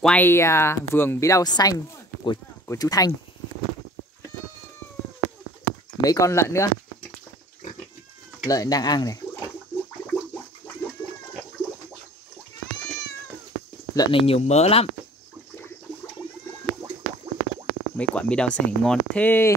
quay vườn bí đao xanh của chú Thanh. Mấy con lợn nữa. Lợn đang ăn này. Lợn này nhiều mỡ lắm. Mấy quả bí đao xanh này ngon thế.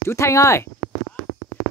Chú Thanh ơi,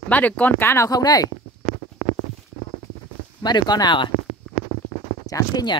bắt được con cá nào không đây? Bắt được con nào à? Chán thế nhỉ.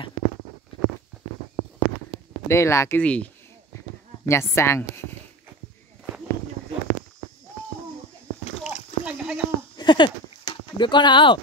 Đây là cái gì? Nhà sàng. Được con nào?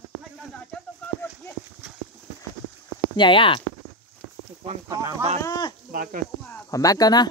Nhảy à? Khoảng 3 cân á?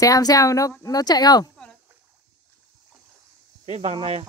Xem nó chạy không? Cái vàng này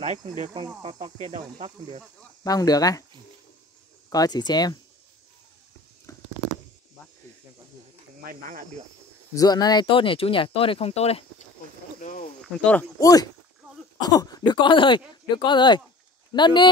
lái không được, con to kia đâu bắt không được. Bắt không được á? Coi chỉ xem. Bắt thì xem có gì không may mắn là được. Ruộng nó này tốt nhỉ chú nhỉ? Tốt hay không tốt đây? Không tốt đâu. Ui! Được con rồi, được con rồi. Nâng đi.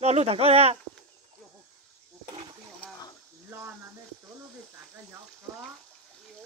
Lo luôn thằng con ra.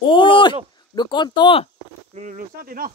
Ui! Được con to. Lùi sát thì nó.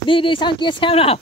Đi sang kia xem nào.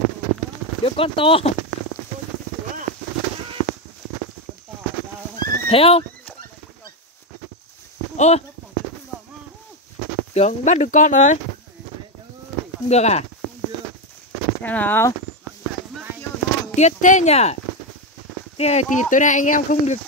Được con to. Thấy không? Ô, tưởng bắt được con rồi. Không được à? Xem nào. Tiếc thế nhỉ. Thế thì tối nay anh em không được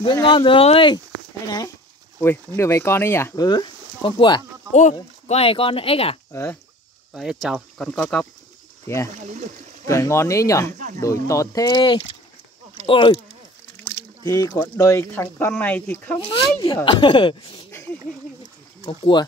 bữa ngon rồi. Đây này. Ui, không được với con đấy nhỉ? Ừ. Con cua à? Ô, con này con ếch à? Con ếch chào, con có cóc. Thế à? Cười ngon đấy nhỉ? Đổi to thế. Ôi. Thì có đôi thằng con này thì không nói giờ. Con cua.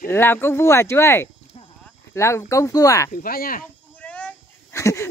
Làm công phu à chú ơi? Làm công phu à? Thử phá nha.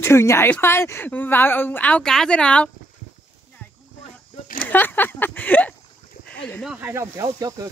Thử nhảy phát vào ao cá thế nào? Nó hai lòng kéo cho tụi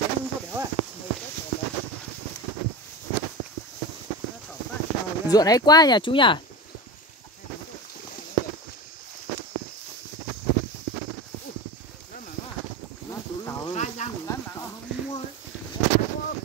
sống có béo à. Ruộng ấy quá nhỉ chú nhỉ?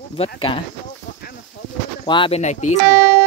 Vất cá. Qua bên này tí xem.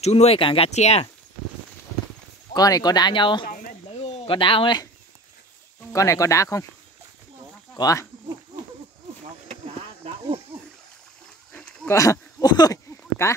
Chú nuôi cả gà tre. Con này có đá nhau không? Có đá không đấy? Con này có đá không? Có à? Có. Ôi, cá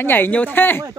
nhảy nhiều thế. Ôi,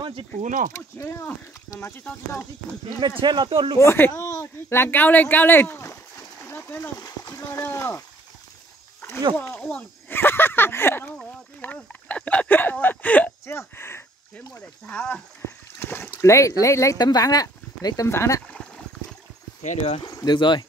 làm cao lên. Lấy tấm ván đó. Thế được. Được rồi.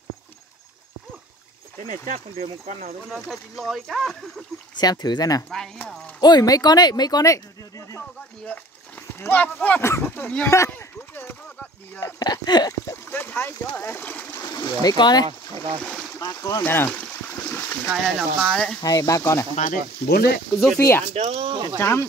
Cái này chắc không được một con nào đâu. Xem thử ra nào. Ôi, mấy con đấy. Mấy con đấy? 3 con. Đây nào. Hai là 3 đấy. Hay 3 con à? 3 đấy. 4 đấy. Rô phi à? Cá trắng.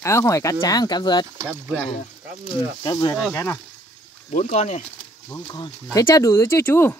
À không phải cá trắng, cá vượt. Cá vượt là cái nào? 4 con nhỉ? 4 con. Thế chắc đủ rồi chứ chú.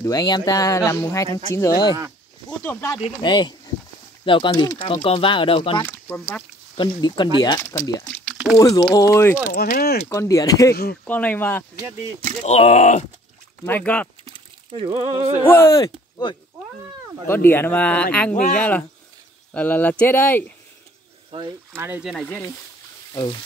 Đủ anh em ta làm mùng 2 tháng 9 rồi. Đây. Đâu con gì? Con vác ở đâu? Con đỉa. Ôi dồi ôi. Con đỉa đây. Con này mà. Oh my god. Ôi. Con đỉa mà ăn mình ra là chết đấy. Thôi, mang lên trên này giết đi.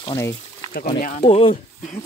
Con này. Cho con này. Ôi.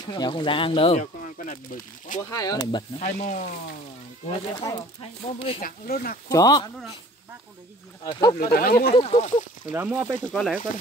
Nhà không dám ăn đâu. Con này bẩn. Con này bẩn. Hai mò. Chó. Nó mua bây thử con lấy con.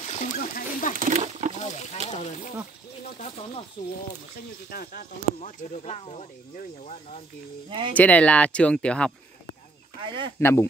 Trên này là trường tiểu học Nam Bủng.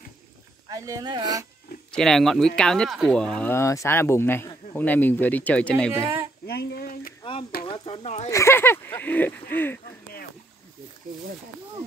Trên này ngọn núi cao nhất của xã Nam Bủng này. Hôm nay mình vừa đi chơi trên này về.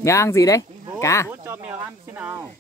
Mèo ăn gì đấy? Cá. Cho mèo ăn thế nào?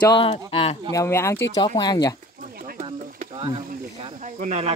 Cho mèo ăn chứ chó không ăn nhỉ?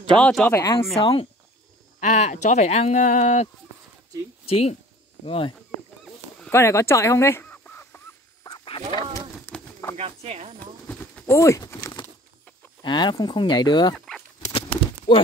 Chó phải ăn sống. Chó phải ăn chín. Đúng rồi. Con này có chọi không đấy? Ui. Nó không nhảy được. Ui.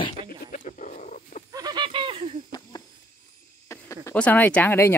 Ủa sao nó lại trắng ở đây nhỉ?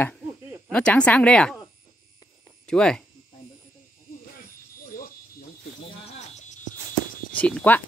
Nó trắng sáng ở đây à? Chú ơi. Xịn quá.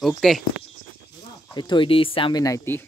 Ok. Thế thôi đi sang bên này tí.